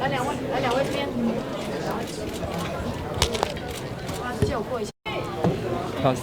来两位这边。借我过一下。好。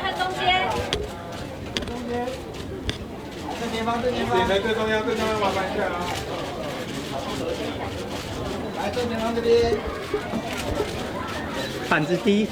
看中间。正前方，最重要，麻烦一下啊！来，正前方这边。板子低。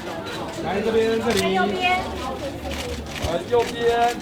来这边，这里。看右边。右边。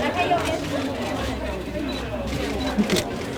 来看右边。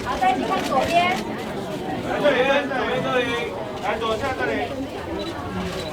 好，再一起看左边。来这里，这里，来左下这里。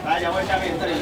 来两位下面，这里。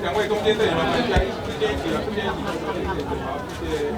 两位中间这里麻烦一下，中间一起了，好，谢谢。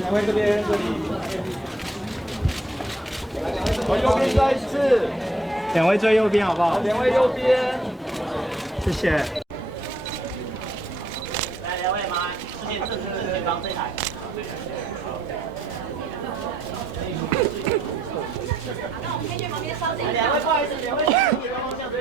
两位这边这里。往右边再一次。两位最右边好不好？两位右边。谢谢。来，两位麻烦视线正前方这台。那我们可以去旁边稍等一下。两位不好意思，两位前方方向这边。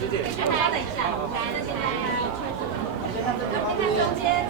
谢谢。稍等一下，来，那现在先看中间。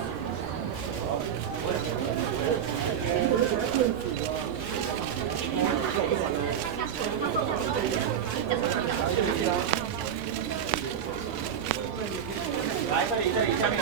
来这里下面。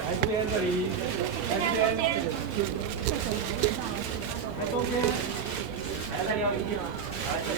来这边这里。来这边。来中间。来这里有一定吗？来这里。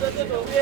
这左边。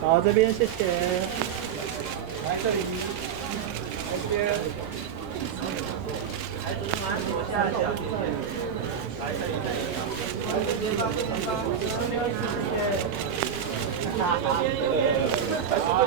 好，这边谢谢。来这里。来这边。来这里麻烦左下角。来这里。来这边方，这边方。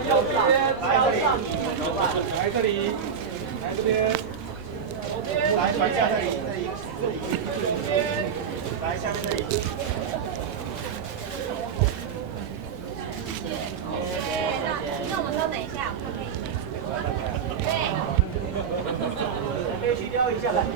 右边，来这里，来这边，来转下这里，来下面这里。那我们稍等一下，我们可以。对。可以去撩一下来。继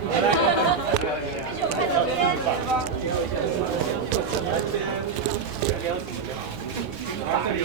续我们看这边。来这里，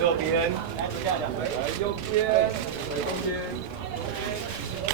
右边，来右边，中间，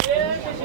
谢谢。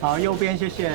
好，右边谢谢。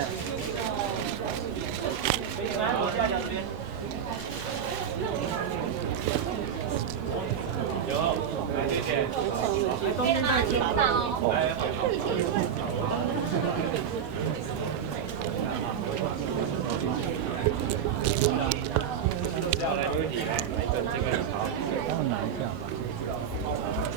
来左下角这边。有，来谢谢。可以吗？听不到哦。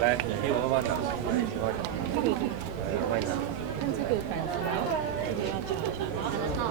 来，给我帮忙拿，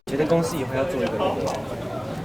觉得公司以后要做一个面包，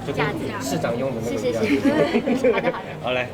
就跟市长用的那个一样。是。好的。好来。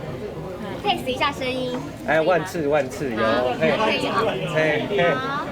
test 一下声音。哎，万次有，嘿，嘿。好，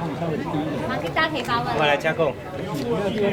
大家可以发问。我们来加工。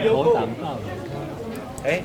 头挡到。哎。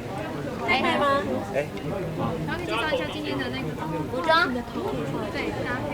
开吗？哎。然后可以介绍一下今天的那个服装。对，搭配。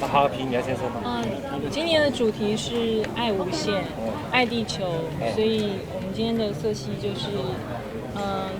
好，皮你要先说吗？今年的主题是爱无限，爱地球，所以我们今天的色系就是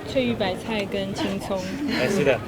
翠玉白菜跟青葱。哎，是的。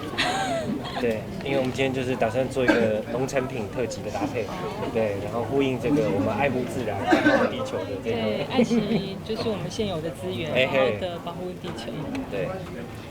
对，因为我们今天就是打算做一个农产品特辑的搭配，对，然后呼应这个我们爱护自然、爱护地球的这个。对，爱惜就是我们现有的资源，好好的保护地球。对。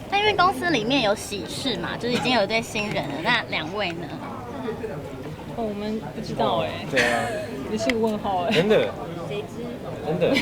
那因为公司里面有喜事嘛，就是已经有对新人了，那两位呢？哦，我们不知道哎。对啊。也是个问号哎。真的。谁知？真的。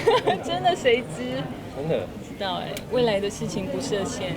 真的谁知？真的。不知道哎，未来的事情不设限，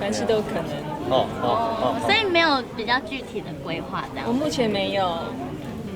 凡事都有可能。所以没有比较具体的规划这样。我目前没有。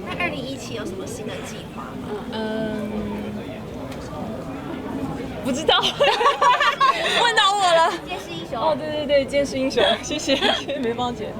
那2017有什么新的计划吗？不知道。问到我了。剑士英雄。哦，对，剑士英雄，谢谢梅芳姐。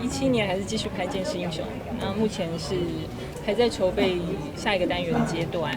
17年还是继续拍剑士英雄，那目前是还在筹备下一个单元的阶段。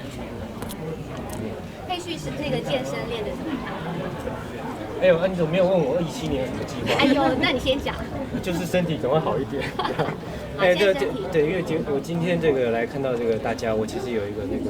佩旭是这个健身练的怎么样？哎呦，你怎么没有问我2017年有什么计划？哎呦，那你先讲。就是身体赶快好一点。哎，对，因为我今天这个来看到这个大家，我其实有一个那个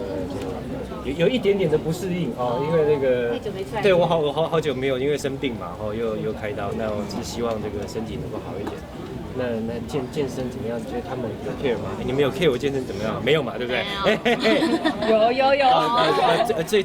有一点点的不适应哦，因为那个对我好久没有，因为生病嘛，哦又开刀，那我只是希望这个身体能够好一点。那健身怎么样？觉得他们有 care 吗？你们有 care 我健身怎么样？没有嘛，对不对？有。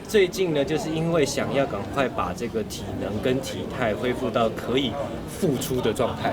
最近呢，就是因为想要赶快把这个体能跟体态恢复到可以复出的状态，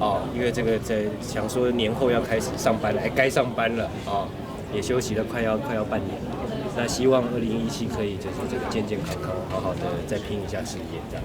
哦，因为这个在想说年后要开始上班了，该上班了哦，也休息了快要半年了。那希望2017可以就是这个健康，好好的再拼一下事业这样。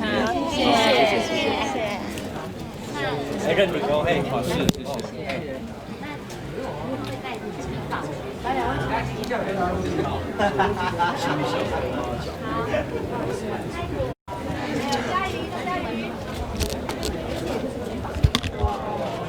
好，谢谢。哎，认领哦，哎，好，是，哎。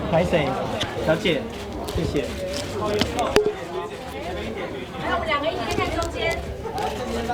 拍谁？小姐，谢谢。来，我们2个一起看中间。好，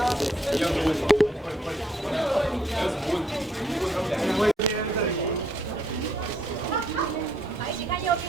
一起看右边。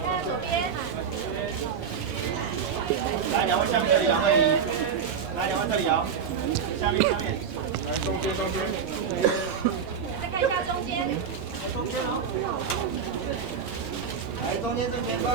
看左边。来，2位下面这里，2位，来2位这里摇，下面，来中间，再看一下中间。来中间这边吧。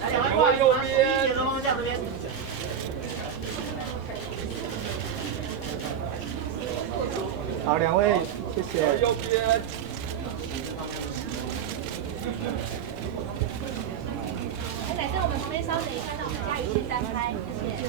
来2位过来右边，前方向这边。好，2位，谢谢。右边。奶生，我们旁边稍等一下，让我们嘉宇先单拍，谢谢。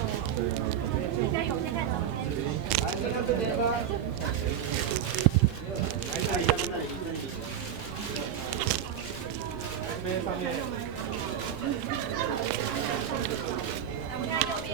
嘉宇，我们先看中间。来，先看这边吧。来这里，这边上面。我们看右边。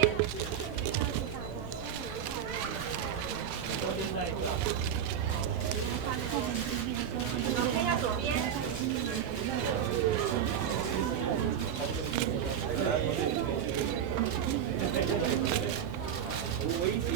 看一下左边。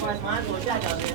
马上左下角边。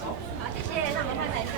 好，谢谢，让我们看奶生。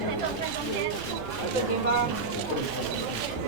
奶生，我们看中间。来这边吧。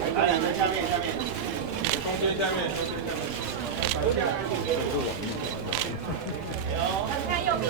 来2个下面，中间下面。看右边。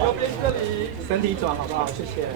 右边这里，身体转好不好？谢谢。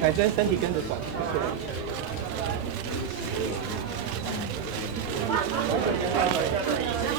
奶生身体跟着转，谢谢。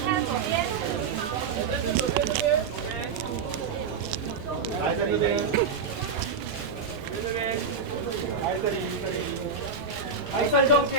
看左边。来这边，来这里，来正中间，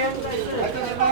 来这边吧。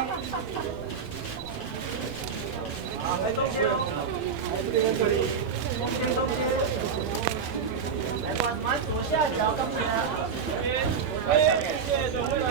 好，来中间哦，来这边这里，中间，来往左下角这边，来下面，谢谢，转回来，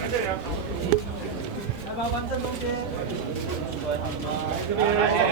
来这里啊，来吧，往正中间，来这边，来这里，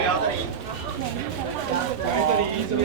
来这边，谢谢。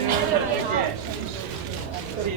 这里，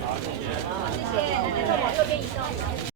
好，谢谢，奶奶，往右边移动。